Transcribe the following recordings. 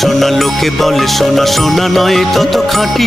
সোনা লোকে বলে সোনা সোনা নয় তত খাঁটি,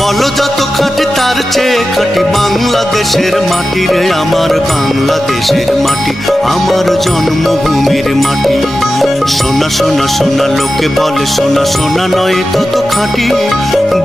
বলো যত খাঁটি তার চেয়ে খাঁটি বাংলাদেশের মাটি রে আমার বাংলাদেশের মাটি, আমার জন্মভূমির মাটি। সোনা সোনা সোনা লোকে বলে সোনা সোনা নয় তত খাঁটি,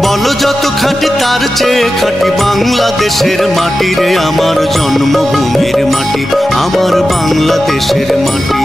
বলো যত খাঁটি তার চেয়ে খাঁটি বাংলাদেশের মাটি রে আমার জন্মভূমির মাটি, আমার বাংলাদেশের মাটি।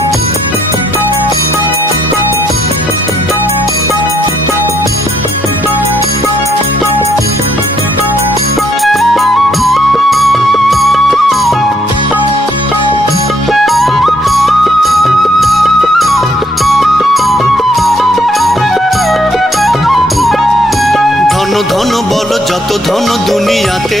ধন বলো যত ধন দুনিয়াতে,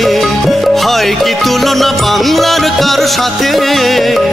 হয় কি তুলনা বাংলার কার সাথে?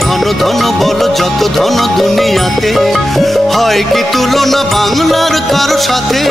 ধন ধন বলো যত ধন দুনিয়াতে, হয় কি তুলনা বাংলার কার সাথে?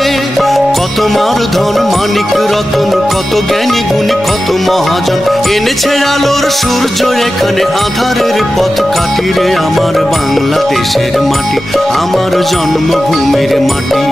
কত মার ধন মানিক রতন, কত জ্ঞানী গুণী কত মহাজন, এনেছে আলোর সূর্য এখানে আধারের পথ কাটি রে আমার বাংলাদেশের মাটি, আমার জন্মভূমির মাটি।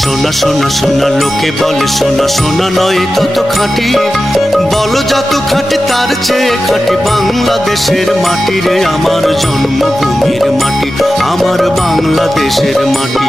সোনা সোনা সোনা লোকে বলে সোনা সোনা নয় তত খাঁটি, বলো যত খাঁটি তার চেয়ে খাঁটি বাংলাদেশের মাটি রে আমার জন্মভূমির মাটি, আমার বাংলাদেশের মাটি।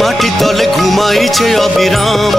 মাটি তলে ঘুমাইছে অবিরাম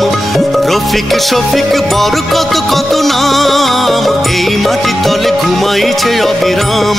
রফিক শফিক বরকত কত নাম, এই মাটি তলে ঘুমাইছে অবিরাম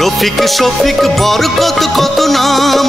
রফিক শফিক বরকত কত নাম।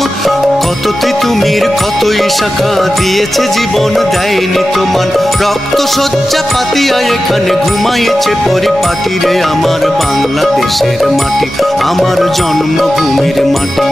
কত তিতুমির কতই শাখা দিয়েছে জীবন দেয়নি তোমার, রক্ত শয্যা পাতিয়া এখানে ঘুমাইছে পরিপাটি রে আমার বাংলাদেশের মাটি, আমার জন্মভূমির মাটি।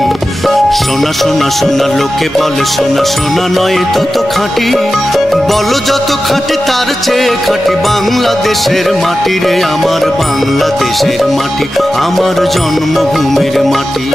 সোনা সোনা সোনা লোকে বলে সোনা সোনা নয় তত খাঁটি, বলো যত খাঁটি তার চেয়ে খাঁটি বাংলাদেশের মাটি রে আমার বাংলাদেশের মাটি, আমার জন্মভূমির মাটি।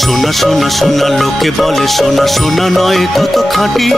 সোনা সোনা সোনা লোকে বলে সোনা সোনা নয় তত খাঁটি,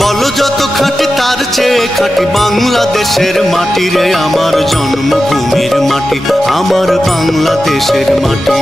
বলো যত খাঁটি তার চেয়ে খাঁটি বাংলাদেশের মাটি রে আমার জন্মভূমির মাটি, আমার বাংলাদেশের মাটি।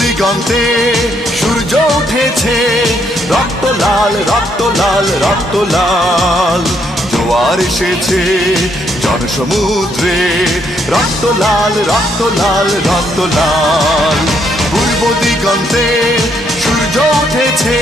দিগন্তে সূর্য উঠেছে রক্ত লাল রক্ত লাল রক্ত লাল, জোয়ার এসেছে জনসমুদ্রে রক্ত লাল রক্ত লাল রক্ত লাল। পূর্ব দিগন্তে সূর্য উঠেছে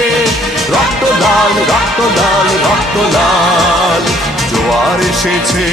রক্ত লাল রক্ত লাল রক্ত লাল, জোয়ার এসেছে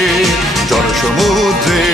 জনসমুদ্রে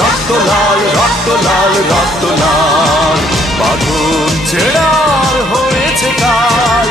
রক্ত লাল রক্ত লাল রক্ত লাল। বাঁধন ছেড়ার হয়েছে কাল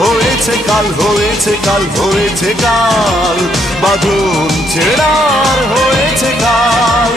হয়েছে কাল হয়েছে কাল হয়েছে কাল, বাঁধন ছেড়ার হয়েছে কাল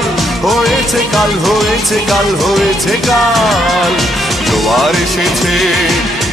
হয়েছে কাল হয়েছে কাল হয়েছে কাল। জোয়ার এসেছে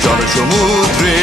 জনসমুদ্রে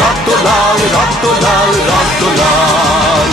রক্ত লাল রক্ত লাল রক্ত লাল।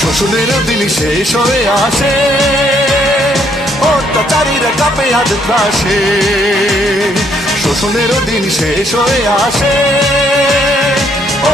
শোষণের দিন শেষ হয়ে আসে, অত্যাচারীরা কাঁপে আজ ত্রাসে। শোষণের দিন শেষ হয়ে আসে,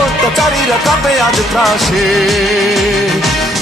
অত্যাচারীরা কাঁপে আজ ত্রাসে।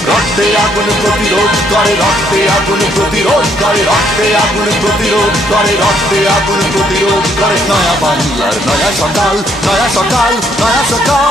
রক্তে আগুন প্রতিরোধ করে, রক্তে আগুন প্রতিরোধ করে, রক্তে আগুন প্রতিরোধ করে, রক্তে আগুন প্রতিরোধ করে। নয়া বাংলার নয়া সকাল, নয়া সকাল, নয়া সকাল।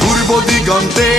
পূর্ব দিগন্তে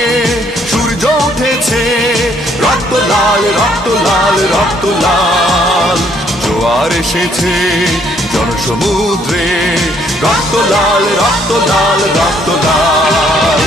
সূর্য উঠেছে, রক্ত লাল, রক্ত লাল, রক্ত লাল। জোয়ার এসেছে জনসমুদ্রে, রক্ত লাল, রক্ত লাল, রক্ত লাল।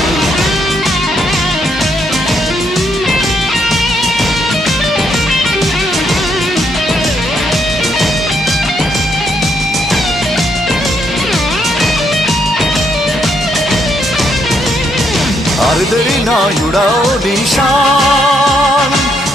আর দেরি নয় উড়াও নিশান,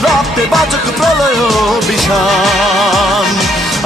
রক্তে বাজক প্রলয় বিষান।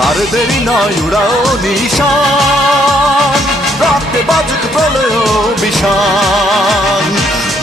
আর দেরি নয় উড়াও নিশান, রক্তে বাজক প্রলয় বিষান।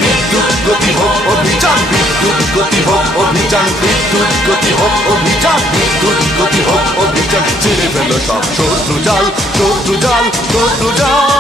বিদ্যুৎ গতি হোক অভিযান, বিদ্যুৎ গতি হোক অভিযান, বিদ্যুৎ গতি হোক অভিযান, বিদ্যুৎ গতি হোক অভিযান। ছেড়ে ফেলো সব শত্রু জাল, শত্রু জাল, শত্রু জাল।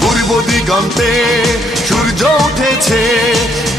পূর্ব দিগন্তে সূর্য উঠেছে,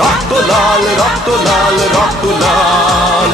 রক্ত লাল, রক্ত লাল, রক্ত লাল।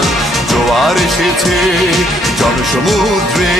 জোয়ার এসেছে জনসমুদ্রে,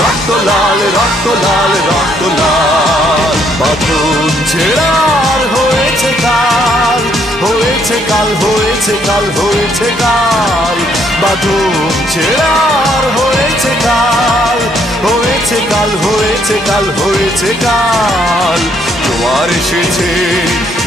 রক্ত লাল, রক্ত লাল, রক্ত লাল। বাঁধন ছেড়ার হয়েছে কাল, হয়েছে কাল, হয়েছে কাল, হয়েছে কাল। বাঁধন ছেড়ার হয়েছে কাল, হয়েছে কাল, হয়েছে কাল, হয়েছে কাল। জোয়ার এসেছে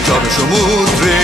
জনসমুদ্রে,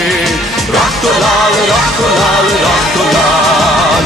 রক্ত লাল, রক্ত লাল, রক্ত লাল।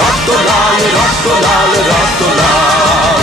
রক্ত লাল, রক্ত লাল, রক্ত লাল।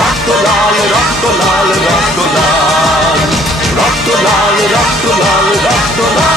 রক্ত লাল, রক্ত লাল, রক্ত লাল। রক্ত লাল, রক্ত লাল, রক্ত লাল।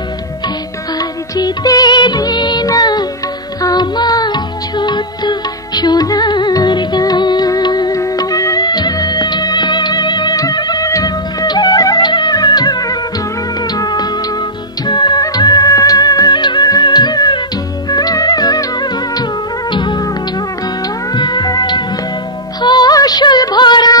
ভরা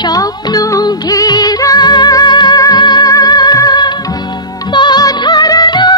স্বপ্ন ঘেরা পথহারানো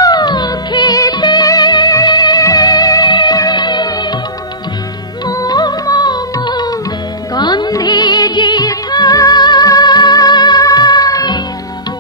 খেতে গন্ধে যেথায়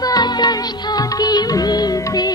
বাতাস থাকে মিতে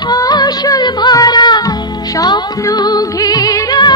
ফসল ভরা স্বপ্ন ঘেরা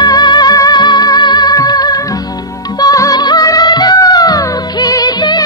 পথহারানো খেতে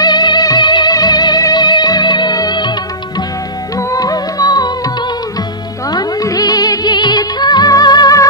গন্ধে যেথায়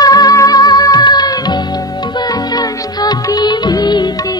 বাতাস থাকে মিতে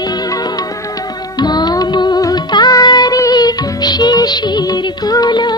মমতারি শিশির গুলো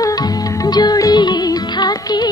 জড়িয়ে থাকে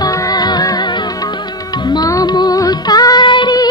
পায় মমতারি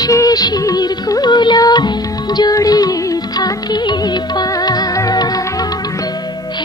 শিশির গুলো জড়িয়ে থাকে পায়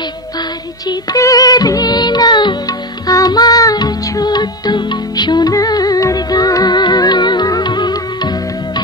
একবার যেতে দে না আমার ছোট্ট সোনার গান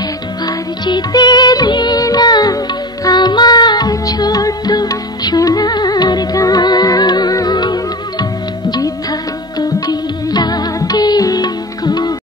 একবার যেতে দে না আমার ছোট্ট সোনার